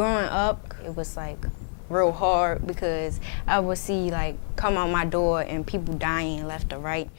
Growing up, it was like real hard because I would see like come out my door and people dying left or right.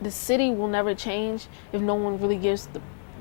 The city will never change if no one really gives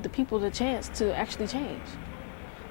the people the chance to actually change.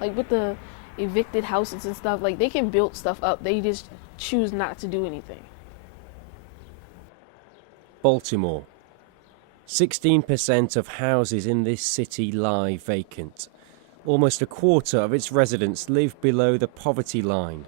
Like with the evicted houses and stuff, like they can build stuff up, they just choose not to do anything. Baltimore. 16% of houses in this city lie vacant. Almost a quarter of its residents live below the poverty line.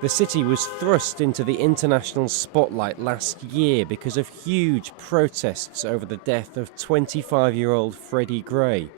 The city was thrust into the international spotlight last year because of huge protests over the death of 25-year-old Freddie Gray.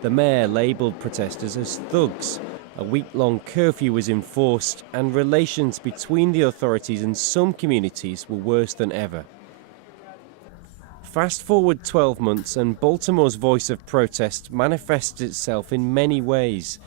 The mayor labelled protesters as thugs. A week-long curfew was enforced, and relations between the authorities and some communities were worse than ever. Fast forward 12 months and Baltimore's voice of protest manifests itself in many ways.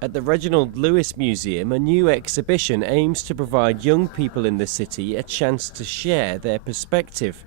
At the Reginald Lewis Museum, a new exhibition aims to provide young people in the city a chance to share their perspective.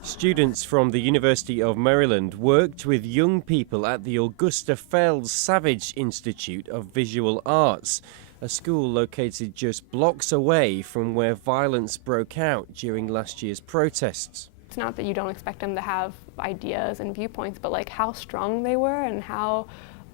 Students from the University of Maryland worked with young people at the Augusta Fells Savage Institute of Visual Arts, a school located just blocks away from where violence broke out during last year's protests. It's not that you don't expect them to have ideas and viewpoints, but like how strong they were and how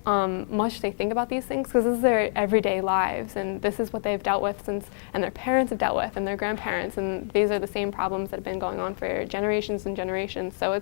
much they think about these things, because this is their everyday lives and this is what they've dealt with since, and their parents have dealt with, and their grandparents, and these are the same problems that have been going on for generations and generations. So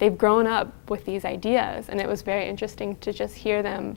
they've grown up with these ideas, and it was very interesting to just hear them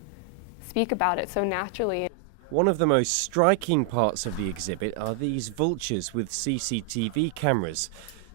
speak about it so naturally. One of the most striking parts of the exhibit are these vultures with CCTV cameras.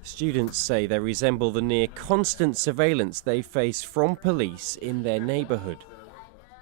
Students say they resemble the near constant surveillance they face from police in their neighborhood.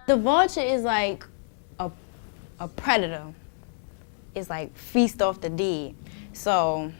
The vulture is like a predator. It's like feast off the dead. So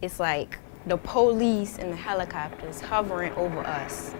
it's like the police and the helicopters hovering over us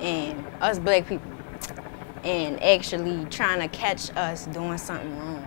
and us black people and actually trying to catch us doing something wrong.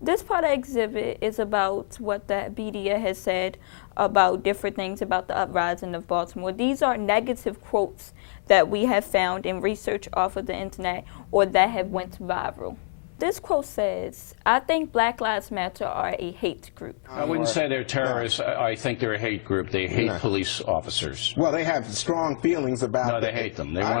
This part of the exhibit is about what the media has said about different things about the uprising of Baltimore. These are negative quotes that we have found in research off of the internet or that have went viral. This quote says, "I think Black Lives Matter are a hate group." I wouldn't say they're terrorists. I think they're a hate group. They hate police officers. Well, they have strong feelings about... No, they hate them. They want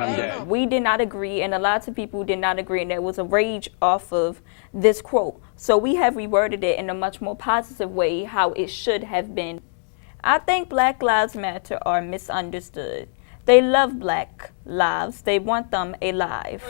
them dead. We did not agree, and a lot of people did not agree, and there was a rage off of this quote. So we have reworded it in a much more positive way, how it should have been. "I think Black Lives Matter are misunderstood. They love black lives. They want them alive."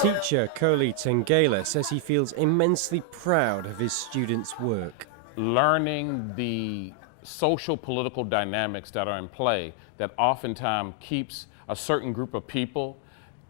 Teacher Koli Tengela says he feels immensely proud of his students' work. Learning the social political dynamics that are in play that oftentimes keeps a certain group of people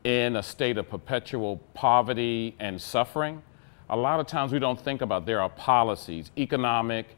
in a state of perpetual poverty and suffering. A lot of times we don't think about there are policies, economic,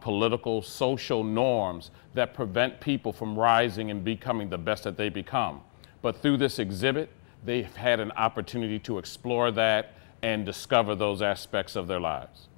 political, social norms that prevent people from rising and becoming the best that they become. But through this exhibit, they've had an opportunity to explore that and discover those aspects of their lives.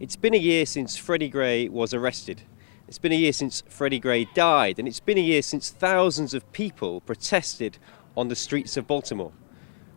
It's been a year since Freddie Gray was arrested. It's been a year since Freddie Gray died, and it's been a year since thousands of people protested on the streets of Baltimore.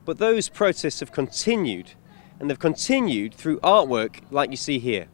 But those protests have continued, and they've continued through artwork like you see here.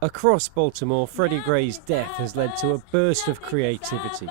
Across Baltimore, Freddie Gray's death has led to a burst of creativity.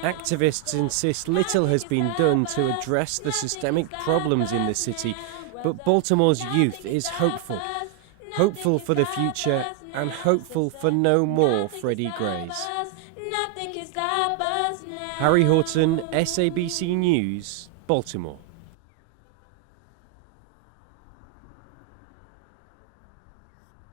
Activists insist little has been done to address the systemic problems in the city, but Baltimore's youth is hopeful. Hopeful for the future and hopeful for no more Freddie Grays. Harry Horton, SABC News, Baltimore.